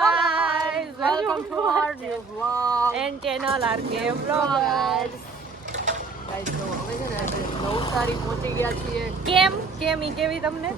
guys, welcome to our new vlog and channel RK Vloggers. Guys, તો હવે છે ને નવસારી પહોંચી ગયા છીએ. કેમ ઈ કેવી તમને?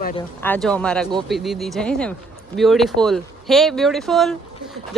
બરાબર. આ જો અમારા ગોપી દીદી છે ને, બ્યુટીફુલ. હે બ્યુટીફુલ.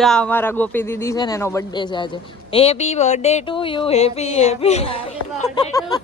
જા અમારા ગોપી દીદી છે ને, એનો બર્થડે છે આજે. Happy birthday to you. Happy birthday to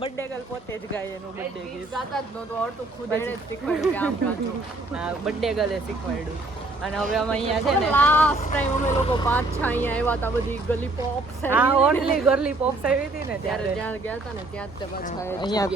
birthday girl પોતે જ ગાય એનું બર્થડે ગીત. ગાતા જ નહોતો આવડતું, ખુદ એને જ શીખવાડ્યું કે આમ ગાતું. હા, બર્થડે ગર્લે શીખવાડ્યું. અને હવે અમે અહીંયા છે ને લાસ્ટ ટાઈમ અમે લોકો પાછા અહીંયા આવ્યા હતા, બધી ગલી પોપ્સ. હા, ઓનલી ગર્લી પોપ્સ આવી હતી ને ત્યારે જ્યાં ગયા હતા ને ત્યાં જ પાછા. અહીંયા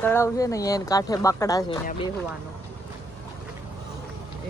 તળાવ છે, ને અહીંયા કાંઠે બાકડા છે, ત્યાં બેસવાનું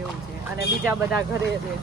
એવું છે. અને બીજા બધા ઘરે છે.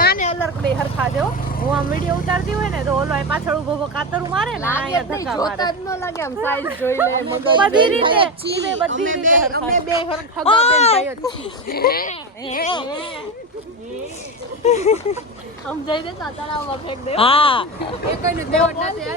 આને અલર્ટ બે હરખા જો. હું આમ વિડિયો ઉતારતી હોય ને તો ઓલો પાછળ ઉભો કાતરું મારે ને અહીંયા ધક્કા મારે. જોતા જ ન લાગે આમ સાઈઝ જોઈ લે મગજ બધી રીતે. બધી રીતે અમે બે હરખા બેન ભાઈઓ સમજાઈ દે તારામાં ફેંક દે. હા, એ કોઈનું તેવડ નથી.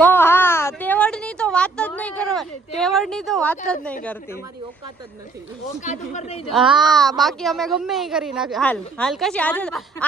બહુ હા, તેવડની તો વાત જ નહીં કરવા. તેવડની તો વાત જ નહીં કરતી. તમારી ઓકાત જ નથી. ઓકાત ઉપર નહીં જાવ. હા, બાકી અમે ગમે એ કરી નાખ્યું. હાલ કશી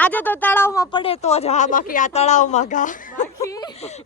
આજે તો તળાવમાં પડે તો જ. હા, બાકી આ તળાવમાં ઘા, બાકી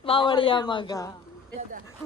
બાવળિયામાં ઘા.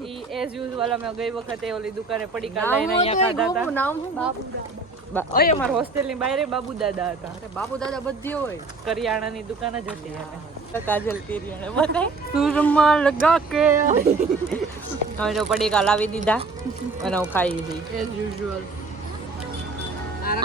ઈ એઝ યુઝ્યુઅલ અમે ગઈ વખતે ઓલી દુકાને પડીકા લઈને અહીંયા ખાધા હતા. નામ શું? ઓય અમાર હોસ્ટેલની બહાર બાબુ દાદા હતા. અરે બાબુ દાદા બધી હોય. કરિયાણાની દુકાન જ હતી એને. કાજલ કરિયાણા બતાય સુરમાં લગા કે હવે જો પડીકા લાવી દીધા અને હું ખાઈ ગઈ એઝ યુઝ્યુઅલ.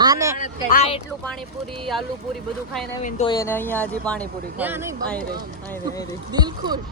આને આ એટલું પાણીપુરી આલુ પૂરી બધું ખાઈને આવીને તો એને અહીંયા હજી પાણીપુરી ખાઈ રહી દિલ ખુશ.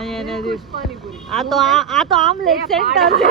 અહીંયા પાણીપુરી આ તો આમલેટ સેન્ટર છે.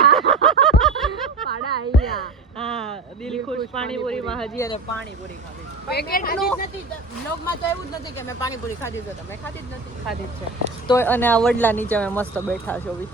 પાડા અહીંયા. હા, દિલ ખુશ પાણીપુરીમાં હજી એને પાણીપુરી ખાધી. પેકેટનું નથી બ્લોગમાં તો એવું જ નથી કે મેં પાણીપુરી ખાધી તો તમે ખાધી જ નથી. ખાધી જ છે તો. અને આ વડલા નીચે અમે મસ્ત બેઠા છો બી.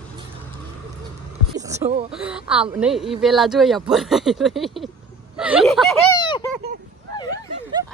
જો આમ નહીં, ઈ પેલા જોયા ભરાઈ રહી.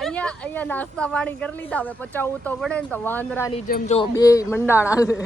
અહીંયા નાસ્તા પાણી કરી લીધા. હવે પચાવવું તો પડે ને, તો વાંદરાની જેમ જો બે મંડાણા છે.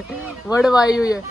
વડવાયું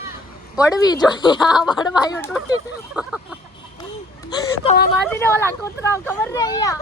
પડવી જોઈએ. આ વડવાયું તૂટી. તમારા માજીને ઓલા કૂતરા ખબર છે અહીંયા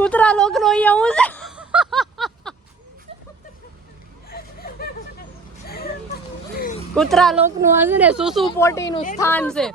કૂતરા લોકનો અહીંયા હું છે. કૂતરા લોકનું હશે ને સુસુ પોટીનું સ્થાન છે.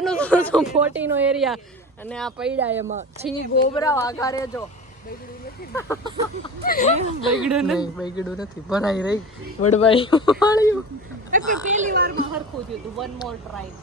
એનું સુસુ પોટીનો એરિયા. અને આ પૈડા એમાં છી ગોબરા આઘારે જો. બગડ્યું નથી ભરાઈ રહી વડવાઈ વાળ્યું. પહેલી વારમાં હરખું થયું હતું. One more try.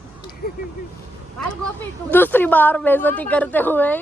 दूसरी बार बेइज्जती करते हुए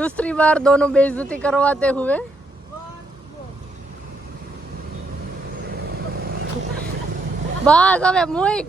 दूसरी बार दोनों बेइज्जती करवाते हुए बस હવે મોઈક.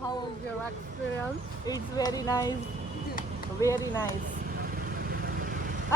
How was your experience? It's very nice.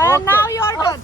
And now your turn.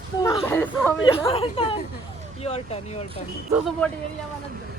Your turn. તો મોટી એરિયામાં નથી.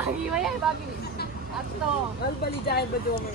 આગી વઈ બાકી આ તો ગલબલી જાય બધું. અમે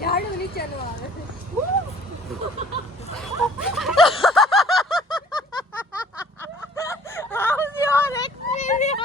ઝાડુ નીચેનું આવે. How's your experience?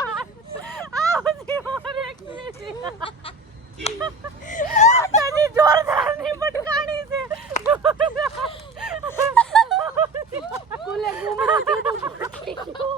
તાજી જોરદારની પટકાણી છે. કુલે ગુમડું દીધું.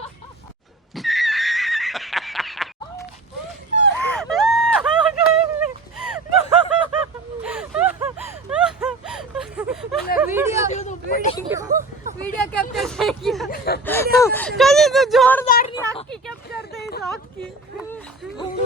वीडियो कैप्चर થઈ ગયો. કદી તો જોરદાર ની આખી કેપ્ચર થઈ છે આખી.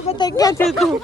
બતા ક્યાં છે તું?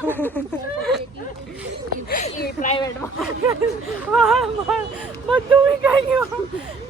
એ પ્રાઇવેટ માં બધું વિકાઈ ગયું.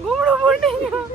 ગુમડું ફૂટી ગયું.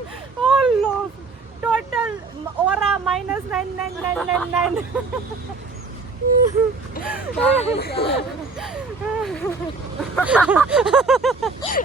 ઓલ લોસ ટોટલ ઓરા -999999.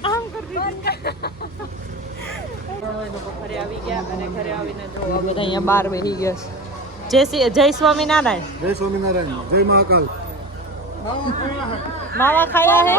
આમ કરતી ઘરે આવી ગયા. અને ઘરે આવીને જો બધા અહીંયા બહાર બેસી ગયા. જય સ્વામિનારાયણ. જય સ્વામિનારાયણ. જય મહાકાલ. માવા ખાયા હે.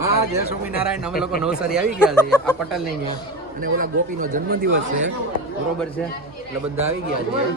હા જય સ્વામિનારાયણ. અમે લોકો નવસારી આવી ગયા છે આ પટેલ ને ગયા અને ઓલા ગોપીનો જન્મદિવસ છે બરોબર છે એટલે બધા આવી ગયા છે અને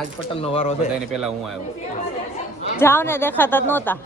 આજ પટેલનો વારો હતો એને પહેલા હું આવ્યો. જાવ ને દેખાતા જ નહોતા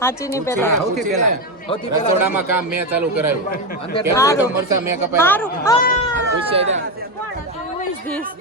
સાચી ની પેલા સૌથી પહેલા રસોડામાં કામ મેં ચાલુ કરાવ્યું. હારું. મરચા મેં કપાયા.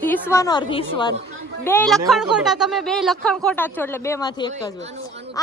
This one or this one બે લખણ ખોટા. તમે બે લખણ ખોટા છો એટલે બે માંથી એક જ હોય.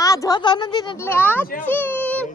આ જોતો નથી ને એટલે આ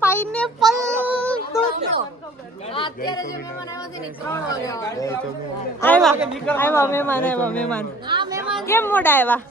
પાઇનેપલ અત્યારે જે મહેમાન આવ્યા છે ને 3 વાગે આવ્યા મહેમાન. કેમ મોડા આવ્યા?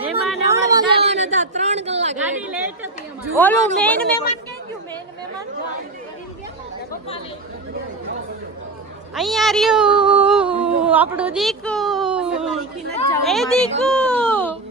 મહેમાન આવવાના હતા 3 કલાક ગાડી લેટ હતી અમારી. ઓલું મેઈન મહેમાન ક્યાં ગયું? મેઈન મહેમાન અહીંયા રહ્યું આપણું દીકુ. એ દીકુ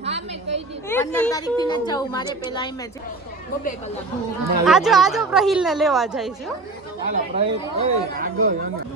હા મેં કહી દીધું 15 તારીખ થી ન જાઉં મારે પહેલા અહીં મેં 2 કલાક આજો પ્રહિલ ને લેવા જઈશું.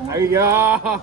આવી ગયા.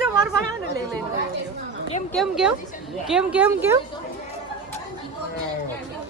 જો માર બનાવ ને લઈ કેમ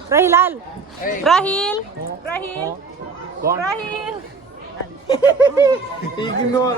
પ્રહિલાલ પ્રહિલ ઇગ્નોર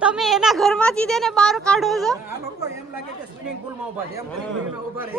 તમે એના ઘરમાંથી તેને બહાર કાઢો છો. આ લોકો એમ લાગે કે સ્વિમિંગ પુલમાં ઊભા છે એમ કરીને ઊભા રહે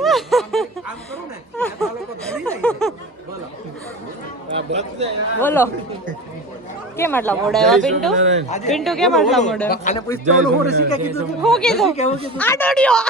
આમ કરું ને આ લોકો ધરી જાય છે. બોલો બોલો કેમ આટલા મોડા આવ્યા પિન્ટુ કેમ આટલા મોડા? આને પૂછતો ઓલું હું રસિકા કીધું હું કીધું આ દોડ્યો.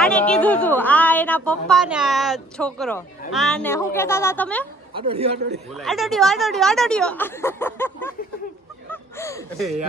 આને કીધું તું આ એના પપ્પા ને આ છોકરો આને શું કહેતા હતા તમે? આડોડિયો.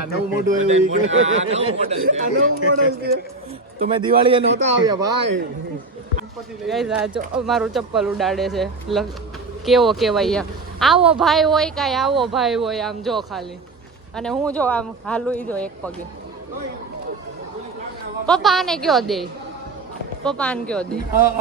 નવું મોઢું તમે દિવાળી નહોતા આવ્યા ભાઈ. ગાઈસ આ જો મારું ચપ્પલ ઉડાડે છે. કેવો કેવાય આવો ભાઈ હોય કાંઈ આવો ભાઈ હોય આમ જો ખાલી. અને હું જો આમ હાલું જો એક પગે. પપ્પા આને કયો દે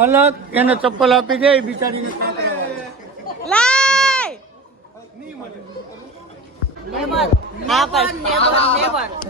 અલગ એને ચપ્પલ આપી દે બિચારીને લાય હા પણ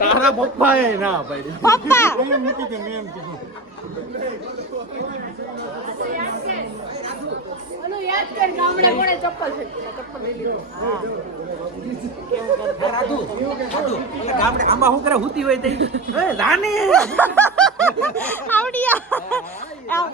તારા પપ્પા એ ના પાડી. પપ્પા મૂકી દે મેં એમ કીધું. યાદ કર ગામડે કોણે ચપ્પલ છે ચપ્પલ લઈ લીધો. રાધુ ગામડે આંબા હું કરે હુતી હોય તે રાને આવડિયા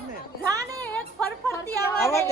જાને એક ફરફરતી આવાજ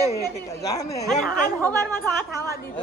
જાને હાલ હવારમાં તો હાથ આવા દીધો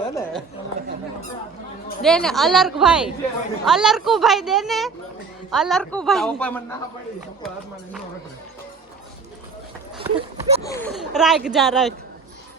દે ને અલર્કભાઈ દે ને અલર્કુભાઈ રાખ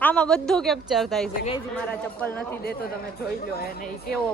આમાં બધું કેપ્ચર થાય છે. કઈ મારા ચપ્પલ નથી દેતો તમે જોઈ લો એને. ઈ કેવો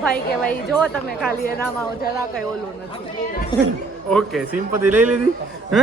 ભાઈ કહેવાય જો તમે ખાલી એનામાં જરા કઈ ઓલું નથી. ઓકે સિમ્પથી લઈ લીધી. હે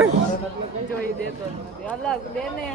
જોઈ દેતો નથી. અલગ બેને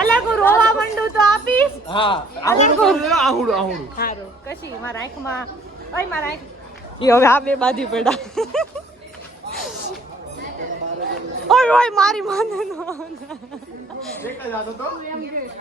અલગ રોવા મંડું તો આપીશ. હા આહુડું સારું કશી મારા આંખમાં મારા આંખ હવે આ બે બાધી પડ્યા. ઓય મારી માને નો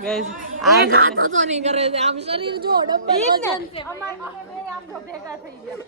ગાઈસ આ ખાતો તો નહીં કરે છે આમ શરીર જો ડબ્બે વજન છે. અમાર બે આમ તો ભેગા થઈ ગયા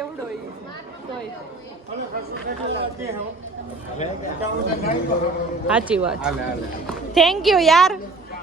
એવડો ઈ તોય સાચી વાત. થેન્ક યુ યાર.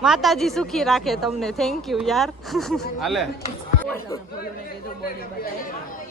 માતાજી સુખી રાખે તમને. થેન્ક યુ યાર. હાલે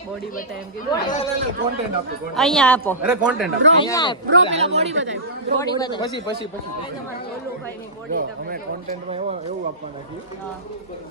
બોડી બતાય એમ કીધું. અહીંયા આપો. અરે કોન્ટેન્ટ આપો. અહીંયા બ્રો પેલા બોડી બતાય. બોડી બતાય. પછી ઓલુભાઈની બોડી અમે કોન્ટેન્ટમાં એવું આપવાના છીએ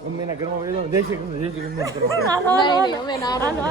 મમ્મીના ઘરમાં જય શ્રી કૃષ્ણ હાલો અમે ના હાલો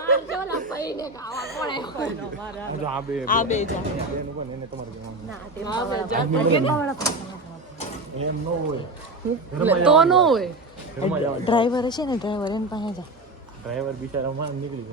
મારજો લા પઈને ખાવા કોણે આ બે જા એને તમારે જવાનું ના તે એમ ન હોય તો ન હોય. ડ્રાઈવર હશે ને ડ્રાઈવર એન પાસે જા. ડ્રાઈવર બિચારા માં નીકળી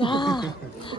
જા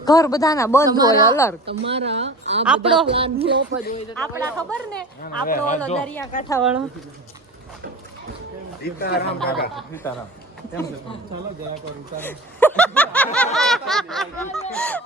ઘર બધાના બંધ હોય અલર્ટ. તમારા આપણો પ્લાન ફ્લોપ જ હોય. આપણા ખબર ને આપણો ઓલો દરિયા કાંઠા વાળો સીતારામ કાકા સીતારામ કેમ છે ચાલો જરા કો ઉતારો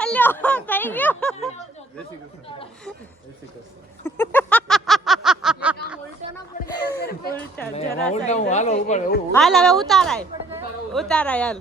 અલ્યો થઈ ગયો. જય શ્રી કૃષ્ણ ઉલટા જરા ઉલટા હું હાલો ઉપર એવું હાલ હવે ઉતારાય હાલ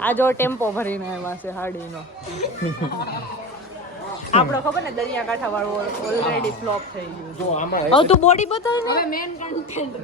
આ જો ટેમ્પો ભરીને આવ્યા છે હાડીનો આપણો ખબર ને દરિયાકાંઠા વાળો ઓલરેડી ફ્લોપ થઈ ગયું જો આમાં હવે તું બોડી બતાવ ને હવે મેન કન્ટેન્ટ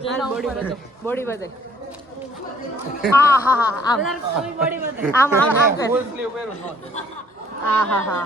બોડી બતાવ હા હા હા આમ આમ આમ આમ કર. ફૂલ સ્લીવ પહેરું હા હા હા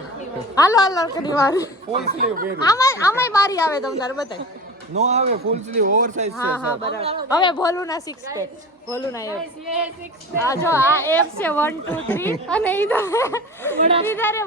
હાલો હાલો કરી મારી ફૂલ સ્લીવ પહેરું આમાંય મારી આવે તમ તારે બતાય નો આવે ફૂલ સ્લીવ ઓવરસાઇઝ છે હા હા બરાબર હવે ભોલું ના 6 પેક ભોલું ના એપ આ જો આ એપ છે 1 2 3 અને ઇધર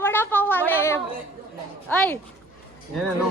વડાપાવ વાલે એપ અય એને નો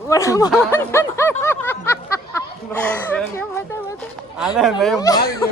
વડાપાવ કેમ બતા આને મેં મારી દો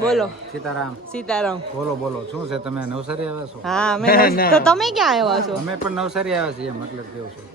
બોલો સીતારામ બોલો બોલો શું છે તમે નવસારી આવ્યા છો હા મેં તો તમે ક્યાં આવ્યા છો અમે પણ નવસારી આવ્યા છીએ મતલબ કેવું છું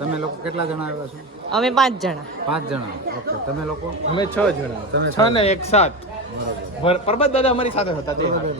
તમે લોકો કેટલા જણા આવ્યા છો અમે 5 જણા 5 જણા ઓકે તમે લોકો અમે 6 જણા તમે 6 ને 1 7 પરબત દાદા અમારી સાથે હતા તે એટલે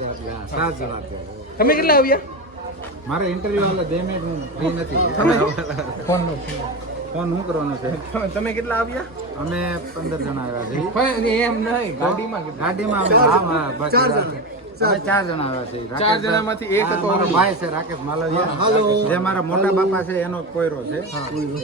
7 જણા છે તમે કેટલા આવ્યા મારે ઇન્ટરવ્યુ હાલે 2 મિનિટ હું ફ્રી નથી ફોન હું કરવાનો છે તમે કેટલા આવ્યા અમે 15 જણા આવ્યા છીએ પણ એમ નહીં ગાડીમાં ગાડીમાં અમે હા બસ 4 જણા આવ્યા છીએ 4 જણામાંથી એક હતો મારો ભાઈ છે રાકેશ માલવિયા જે મારા મોટા બાપા છે એનો કોયરો છે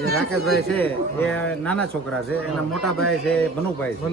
એ રાકેશભાઈ છે એ નાના છોકરા છે એના મોટા ભાઈ છે ભનુભાઈ છે.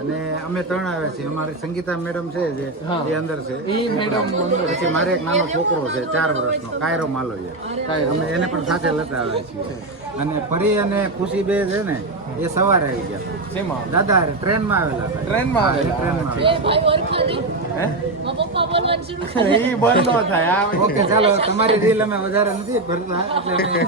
અને અમે 3 આવ્યા છીએ અમારી સંગીતા મેડમ છે જે એ અંદર છે ઈ મેડમ પછી મારે એક નાનો છોકરો છે 4 વર્ષનો કાયરો માલવિયા અમે એને પણ સાથે લેતા આવ્યા છીએ અને પરી અને ખુશી બે છે ને એ સવારે આવી ગયા શેમાં દાદા ટ્રેનમાં આવેલા હતા ટ્રેનમાં આવેલા ટ્રેનમાં ભાઈ ઓળખાતી હે પપ્પા બોલવાનું શરૂ ઈ બંધ ન થાય આ ઓકે ચાલો તમારી રીલ અમે વધારે નથી ભરતા એટલે અમે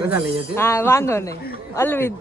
રજા લઈએ છીએ હા વાંધો નહીં અલવિદ